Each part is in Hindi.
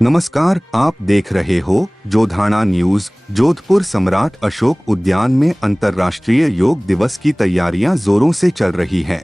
नमस्कार, आप देख रहे हो जोधाना न्यूज। जोधपुर सम्राट अशोक उद्यान में अंतर्राष्ट्रीय योग दिवस की तैयारियां जोरों से चल रही हैं।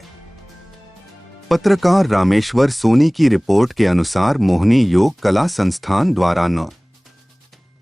पत्रकार रामेश्वर सोनी की रिपोर्ट के अनुसार मोहिनी योग कला संस्थान द्वारा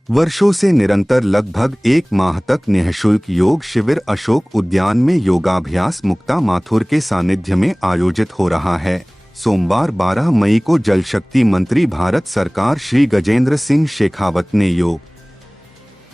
वर्षों से निरंतर लगभग 1 माह तक निःशुल्क योग शिविर अशोक उद्यान में योगाभ्यास मुक्ता माथुर के सानिध्य में आयोजित हो रहा है। सोमवार 12 मई को जल शक्ति मंत्री भारत सरकार श्री गजेंद्र सिंह शेखावत ने योग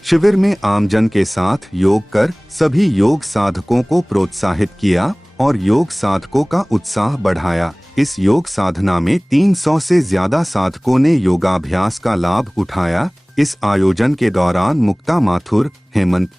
शिविर में आमजन के साथ योग कर सभी योग साधकों को प्रोत्साहित किया और योग साधकों का उत्साह बढ़ाया। इस योग साधना में 300 से ज्यादा साधकों ने योगाभ्यास का लाभ उठाया। इस आयोजन के दौरान मुक्ता माथुर, हेमंत,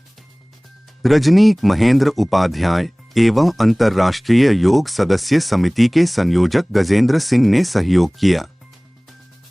रजनी, महेंद्र उपाध्याय एवं अंतर्राष्ट्रीय योग सदस्य समिति के संयोजक गजेंद्र सिंह ने सहयोग किया।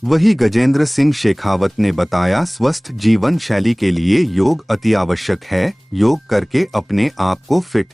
वही गजेंद्र सिंह शेखावत ने बताया, स्वस्थ जीवन शैली के लिए योग अति आवश्यक है। योग करके अपने आप को फिट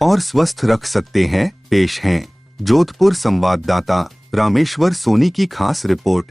और स्वस्थ रख सकते हैं। पेश हैं जोधपुर संवाददाता रामेश्वर सोनी की खास रिपोर्ट।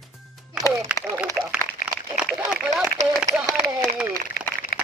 इतना बड़ा प्रोत्साहन है ये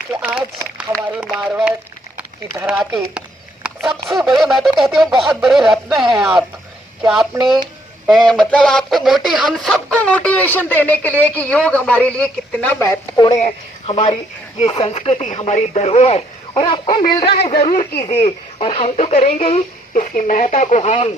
कि आज हमारे मारवाड़ की धरा के सबसे बड़े, मैं तो कहती हूँ बहुत बड़े रत्न हैं आप, कि आपने मतलब आपको हम सबको मोटिवेशन देने के लिए कि योग हमारे लिए कितना महत्वपूर्ण है, हमारी ये संस्कृति, हमारी धरोहर, और आपको मिल रहा है, जरूर कीजिए। और हम तो करेंगे ही, इसकी महत्ता को हम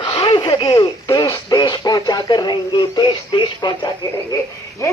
हर जगह देश देश पहुंचा कर रहेंगे, देश देश पहुंचा के रहेंगे। ये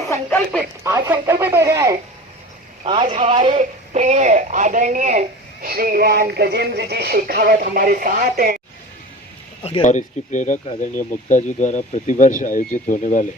आज संकल्पित हो जाए। आज हमारे प्रिय आदरणीय श्रीमान गजेंद्र जी शेखावत हमारे साथ हैं और इसकी प्रेरक आदरणीय मुक्ता जी द्वारा प्रतिवर्ष आयोजित होने वाले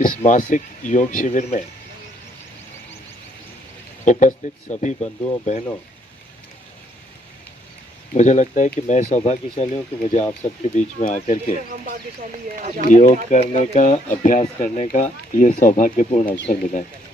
इस मासिक योग शिविर में उपस्थित सभी बंधुओं बहनों, मुझे लगता है कि मैं सौभाग्यशाली हूँ कि मुझे आप सबके बीच में आकर के योग करने का, अभ्यास करने का ये सौभाग्यपूर्ण अवसर मिला है।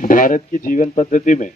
भारत की जीवन पद्धति में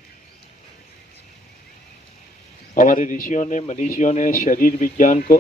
हमारे ऋषियों ने, मनीषियों ने शरीर विज्ञान को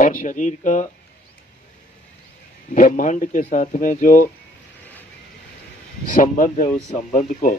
और शरीर का ब्रह्मांड के साथ में जो संबंध है, उस संबंध को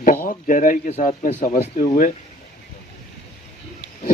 बहुत गहराई के साथ में समझते हुए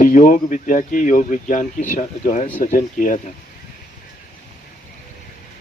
योग विद्या की, योग विज्ञान की जो है सृजन किया था।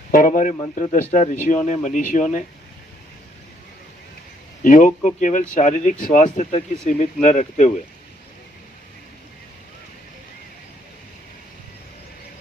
और हमारे मंत्रदृष्टा ऋषियों ने, मनीषियों ने योग को केवल शारीरिक स्वास्थ्य तक ही सीमित न रखते हुए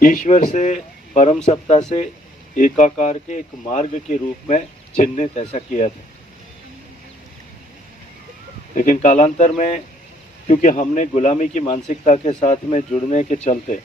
ईश्वर से, परम सत्ता से एकाकार के एक मार्ग के रूप में चिन्हित ऐसा किया था। लेकिन कालांतर में क्योंकि हमने गुलामी की मानसिकता के साथ में जुड़ने के चलते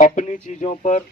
अपनी चीजों पर,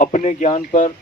अपने ज्ञान पर,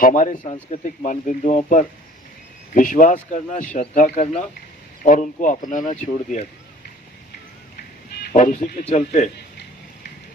हमारे सांस्कृतिक मानबिंदुओं पर विश्वास करना, श्रद्धा करना और उनको अपनाना छोड़ दिया था। और उसी के चलते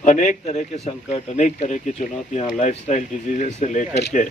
अनेक तरह के संकट, अनेक तरह की चुनौतियां, लाइफस्टाइल डिजीजेस से लेकर के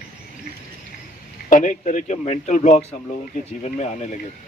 अनेक तरह के मेंटल ब्लॉक्स हम लोगों के जीवन में आने लगे थे।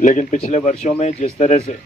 लेकिन पिछले वर्षों में जिस तरह से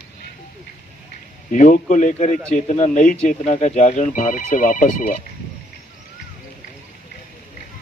योग को लेकर एक चेतना, नई चेतना का जागरण भारत से वापस हुआ,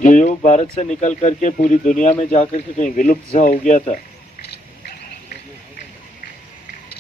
जो योग भारत से निकल करके पूरी दुनिया में जाकर के कहीं विलुप्त सा हो गया था,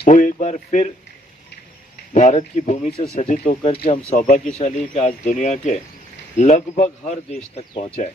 वो एक बार फिर भारत की भूमि से सजित होकर के हम सौभाग्यशाली हैं कि आज दुनिया के लगभग हर देश तक पहुंचा है।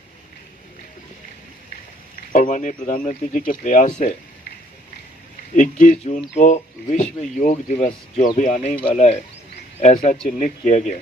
और माननीय प्रधानमंत्री जी के प्रयास से 21 जून को विश्व योग दिवस, जो अभी आने ही वाला है, ऐसा चिन्हित किया गया।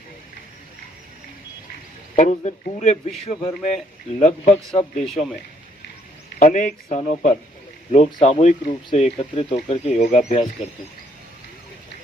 और उस दिन पूरे विश्व भर में लगभग सब देशों में अनेक स्थानों पर लोग सामूहिक रूप से एकत्रित होकर के योगाभ्यास करते हैं।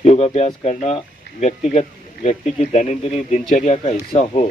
योगाभ्यास करना व्यक्ति की दैनंदिन दिनचर्या का हिस्सा हो,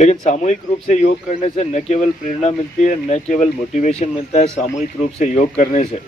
लेकिन सामूहिक रूप से योग करने से न केवल प्रेरणा मिलती है, न केवल मोटिवेशन मिलता है, सामूहिक रूप से योग करने से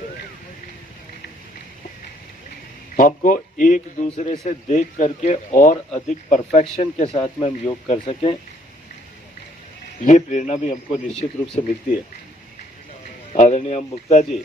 हमको एक दूसरे से देख करके और अधिक परफेक्शन के साथ में हम योग कर सकें, ये प्रेरणा भी हमको निश्चित रूप से मिलती है। आदरणीय मुक्ता जी,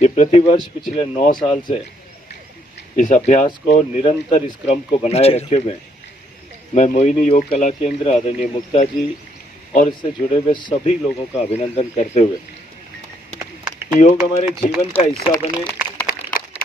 ये प्रतिवर्ष पिछले 9 साल से इस अभ्यास को निरंतर इस क्रम को बनाए रखे हुए मैं मोहिनी योग कला केंद्र, आदरणीय मुक्ता जी और इससे जुड़े हुए सभी लोगों का अभिनंदन करते हुए, योग हमारे जीवन का हिस्सा बने,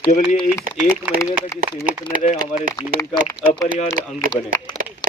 केवल ये इस 1 महीने तक ही सीमित न रहे, हमारे जीवन का अपरिहार्य अंग बने।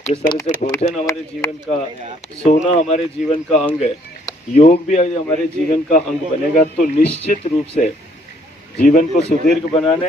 जिस तरह से भोजन हमारे जीवन का, सोना हमारे जीवन का अंग है, योग भी अगर हमारे जीवन का अंग बनेगा तो निश्चित रूप से जीवन को सुदीर्घ बनाने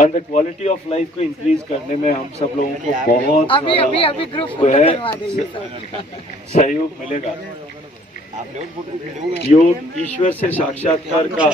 और द क्वालिटी ऑफ लाइफ को इंक्रीज करने में हम सब लोगों को बहुत जो है सहयोग मिलेगा। योग ईश्वर से साक्षात्कार का,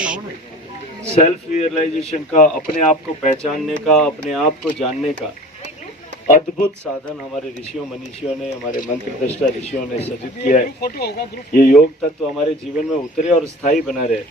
सेल्फ रियलाइजेशन का, अपने आप को पहचानने का, अपने आप को जानने का अद्भुत साधन हमारे ऋषियों मनीषियों ने, हमारे मंत्र दृष्टा ऋषियों ने सृजित किया है। ये योग तत्व हमारे जीवन में उतरे और स्थायी बना रहे,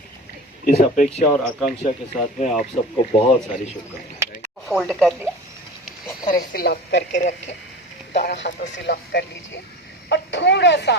इस अपेक्षा और आकांक्षा के साथ में आप सबको बहुत सारी शुभकामनाएं। फोल्ड कर लिया, इस तरह से लॉक करके रखें, दोनों हाथों से लॉक कर लीजिए और थोड़ा सा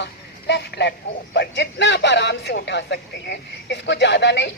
लेफ्ट लेग को ऊपर, जितना आप आराम से उठा सकते हैं, इसको ज्यादा नहीं।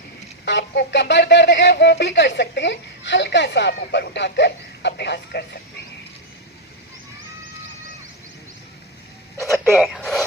आपको कमर दर्द है वो भी कर सकते हैं, हल्का सा आप ऊपर उठाकर अभ्यास कर सकते हैं।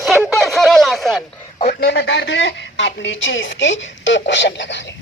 सिंपल सरल आसन। घुटने में दर्द है, आप नीचे इसके 2 कुशन लगा लें।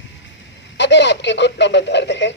अगर आपके घुटनों में दर्द है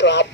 तो आप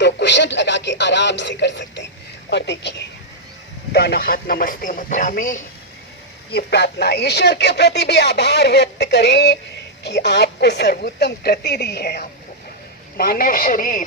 2 कुशन लगा के आराम से कर सकते हैं। और देखिए, दोनों हाथ नमस्ते मुद्रा में, ये प्रार्थना ईश्वर के प्रति भी आभार व्यक्त करें कि आपको सर्वोत्तम कृति दी है, आपको मानव शरीर,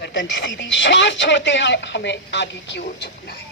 गर्दन सीधी, श्वास छोड़ते हैं, हमें आगे की ओर झुकना है।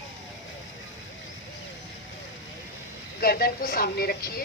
गर्दन को सामने रखिए,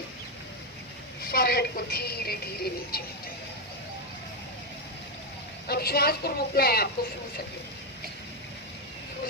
फॉरहेड को धीरे धीरे नीचे ले जाइए। अब श्वास को रोकना है आपको, few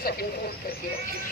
सेकंड होल्ड करके रखिए।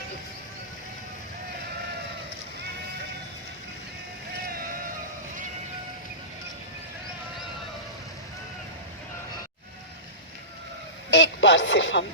एक बार सिर्फ हम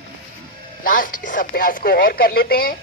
लास्ट इस अभ्यास को और कर लेते हैं।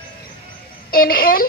इनहेल,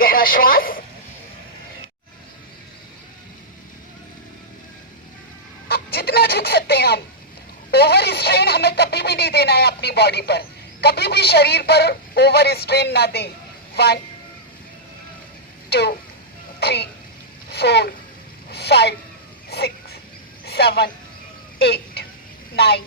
गहरा श्वास, जितना झुक सकते हैं हम। ओवर स्ट्रेन हमें कभी भी नहीं देना है अपनी बॉडी पर, कभी भी शरीर पर ओवर स्ट्रेन ना दें। 1 2 3 4 5 6 7 8 9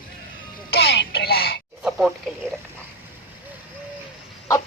10। रिलैक्स, सपोर्ट के लिए रखना है। अब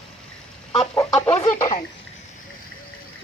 आपको अपोजिट हैंड,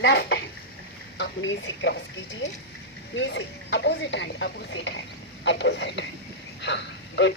लेफ्ट हैंड, आप नी से क्रॉस कीजिए, नी से opposite hand, opposite hand, opposite hand. हाँ, गुड।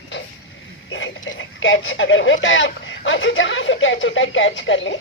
इसी तरह से कैच अगर होता है, आप अच्छा जहां से कैच होता है कैच कर लें,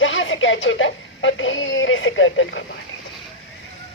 जहां से कैच होता है, और धीरे से गर्दन घुमा लीजिए,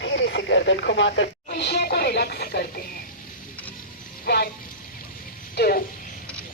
धीरे से गर्दन घुमाकर पेशियों को रिलैक्स करते हैं। 1 2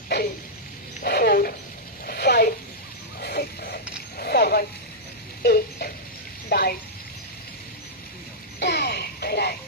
3 4 5 6 7 8 9 10। रिलैक्स।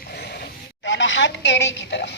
दोनों हाथ एड़ी की तरफ,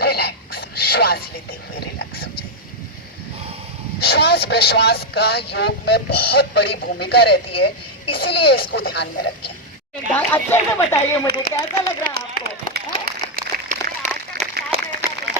रिलैक्स। श्वास लेते हुए रिलैक्स हो जाइए। श्वास प्रश्वास का योग में बहुत बड़ी भूमिका रहती है, इसीलिए इसको ध्यान में रखें। अच्छे से बताइए मुझे कैसा लग रहा है आपको?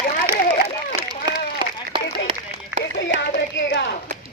याद रहेगा ना, इसे याद रखिएगा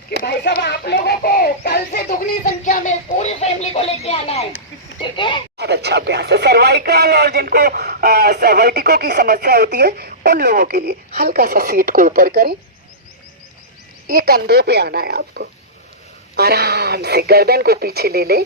कि भाई साहब आप लोगों को कल से दुगनी संख्या में पूरी फैमिली को लेके आना है, ठीक है? बहुत अच्छा अभ्यास है। सर्वाइकल और जिनको वर्टिको की समस्या होती है उन लोगों के लिए हल्का सा सीट को ऊपर करें, ये कंधों पे आना है आपको, आराम से गर्दन को पीछे ले ले,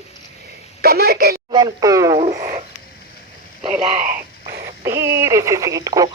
कमर के पोज, रिलैक्स। धीरे से सीट को,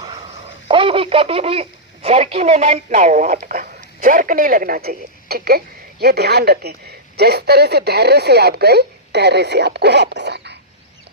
कोई भी कभी भी जर्की मोमेंट ना हो, आपका जर्क नहीं लगना चाहिए, ठीक है? ये ध्यान रखें। जिस तरह से धैर्य से आप गए, धैर्य से आपको वापस आना है।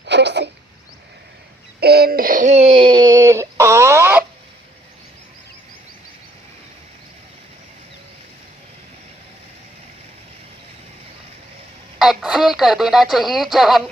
फिर से इनहेल अप, एक्सेल कर देना चाहिए। जब हम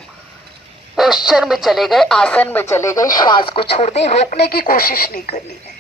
पोस्चर में चले गए, आसन में चले गए, श्वास को छोड़ दें, रोकने की कोशिश नहीं करनी है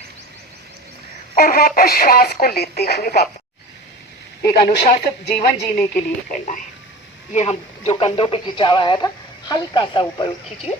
और वापस श्वास को लेते हुए वापस एक अनुशासित जीवन जीने के लिए करना है। ये हम जो कंधों पे खिंचा हुआ आया था, हल्का सा ऊपर खींचिए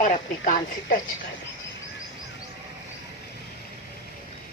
और अपने कान से टच कर दीजिए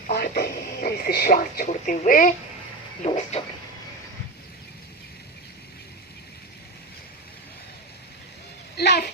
और धीरे से श्वास छोड़ते हुए लूज छोड़िए। लेफ्ट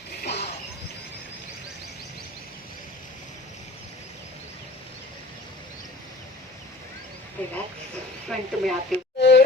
रिलैक्स, फ्रंट में आते हुए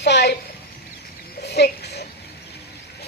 5 6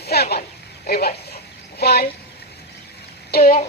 7 रिवर्स 1 2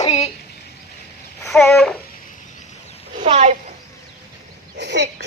3 4 5 6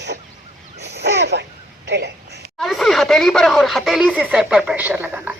7 रिलैक्स। सर से हथेली पर और हथेली से सर पर प्रेशर लगाना है।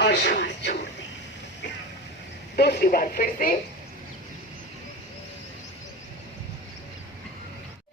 और श्वास छोड़ दें। दूसरी बार फिर से।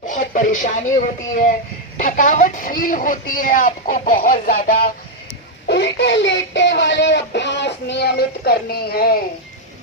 बहुत परेशानी होती है, थकावट फील होती है आपको बहुत ज्यादा, उल्टे लेटने वाले अभ्यास नियमित करने हैं।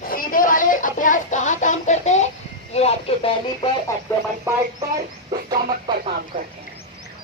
सीधे वाले अभ्यास कहाँ काम करते हैं? ये आपके बैली पर, एब्डोमेन पार्ट पर, स्टमक पर काम करते हैं।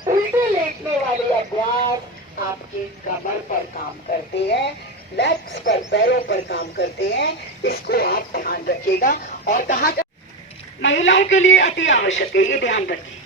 उल्टे लेटने वाले अभ्यास आपकी कमर पर काम करते हैं, लेग्स पर, पैरों पर काम करते हैं। इसको आप ध्यान रखिएगा। और कहाँ महिलाओं के लिए अति आवश्यक है, ये ध्यान रखिए।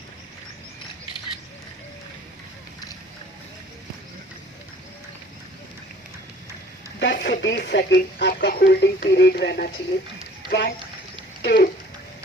दस से 20 सेकेंड आपका होल्डिंग पीरियड रहना चाहिए। 1 2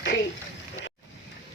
3।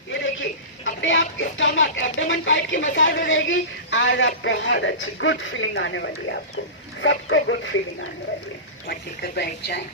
ये देखिए अपने आप स्टमक, एब्डोमेन पार्ट की मसाज हो जाएगी और आप बहुत अच्छी गुड फीलिंग आने वाली है। आपको सबको गुड फीलिंग आने वाली है। मत लेकर बैठ जाएं।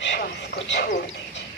श्वास को छोड़ दीजिए।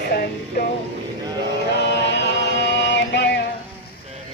संतो निरामया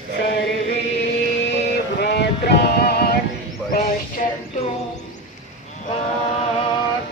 सर्वे भद्राणि पश्यन्तु मा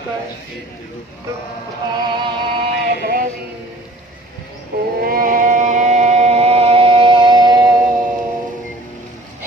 कश्चित् दुःखभाग् भवेत्। ओम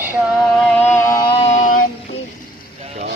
शांति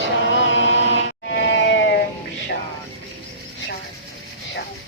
शांति शांति शांति।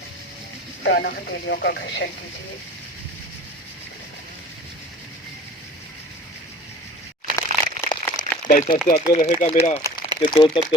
दोनों हथेलियों का घर्षण कीजिए। भाई साहब से आग्रह रहेगा मेरा कि 2 शब्द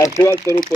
आशीर्वाद स्वरूप